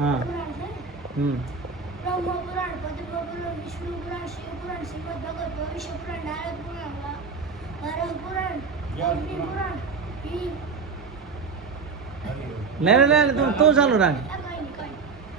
हाँ ब्रह्म पुराण, पद्म पुराण, विष्णु पुराण, शिव पुराण, श्रीमद् भगवत भविष्य पुराण, नारद पुराण, वराह पुराण, अग्नि पुराण, ले तू चालू राख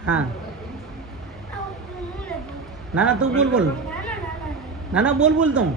हाँ ना तू बोल ना बोल તું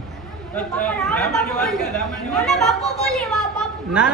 ના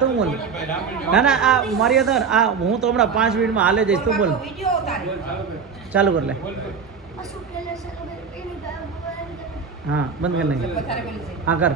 તું બોલ ના આ મારી અંદર આ હું તો હમણાં 5 મિનિટમાં હાલે જઈશ તું બોલ ચાલુ કર લે हाँ बंद कर लेंगे हाँ कर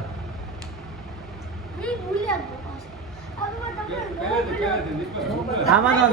हाँ वांधो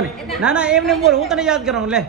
नहीं ना एमने बोल हूँ तने याद करूँ ले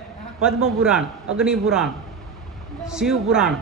पद्म पुराण अग्नि पुराण शिव पुराण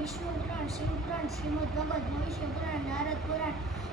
विष्णु पुराण, शिव पुराण, श्रीमद् भगवत भविष्य पुराण, नारद पुराण,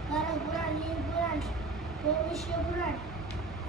वराह पुराण, नील पुराण, भविष्य पुराण,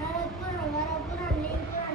नारद पुराण, वराह पुराण, नील पुराण,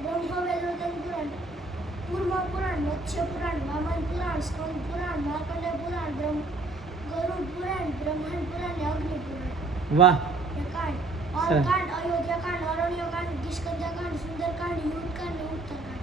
ब्रह्म वेदोदन पुराण, कूर्म पुराण, मत्स्य पुराण, वामन पुराण, स्कंद पुराण, मार्कंडेय पुराण, गरुड़ पुराण, ब्रह्मांड पुराण, अग्नि पुराण। वाह कांड और कांड अयोध्या कांड, अरण्य कांड, किष्किंधा कांड, सुंदर कांड, युद्ध कांड, उत्तर कांड।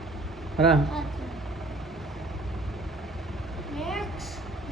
हाँ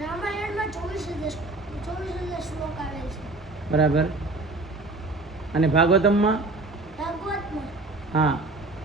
રામાયણમાં 24,000 શ્લોક આવે છે બરાબર અને ભાગવતમમાં હા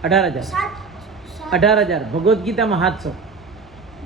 18,000 ભગવદ્ ગીતામાં 700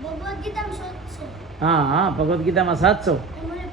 ભગવદ ગીતામાં 700 હા ભગવદ્ ગીતામાં 700 મને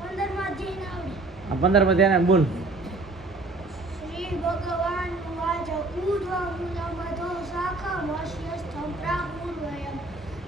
15માં અધ્યાય ના આવડે આ 15માં ધ્યાન બોલ શ્રી ભગવાન વાચ ઉદ્વમૂલમધો શાખામસ્યસ્થં પ્રાગૂર્વયં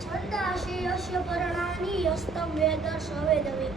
છંદાસી યસ્ય પરણાની યસ્તં વેદર્ષવેદવે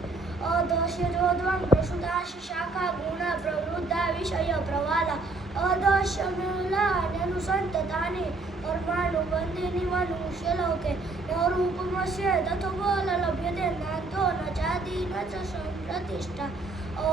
અધસ્ય જોદ્વં પ્રસુદાસી શાખા ગુણ પ્રવૃદ્ધા વિષય પ્રવાલા અધસ્ય મૂલાન્યનુસંતતાનિ કર્માનુબંધિની મનુષ્યલોકે નરૂપમસ્ય તથોબલ લભ્યતે નાથો ન ચાદી ન ચ સંપ્રતિષ્ઠા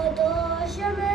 અધસ્ય મે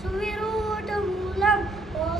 સુવિરૂઢ મૂલમ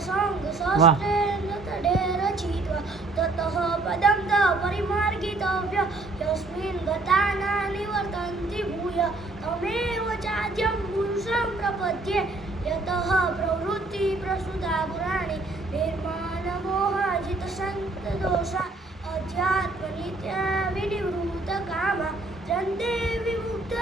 સંગ શસ્ત્રેણ તડે રચિત્વા તતઃ પદં ત પરિમાર્ગિતવ્ય યસ્મિन् ગતાના નિવર્તન્તિ ભૂય તમેવ ચાદ્યં પુરુષં પ્રપદ્યે યતઃ પ્રવૃત્તિ પ્રસુતા પુરાણી નિર્માણ મોહાજિત સંત દોષા અધ્યાત્મ નિત્ય વિનિવૃત કામા ચંદે વિમુક્ત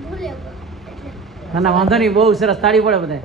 ભૂલે એટલે ના વાંધો નહીં બહુ સરસ તાળી પડે બધા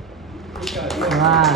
વાહ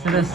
સરસ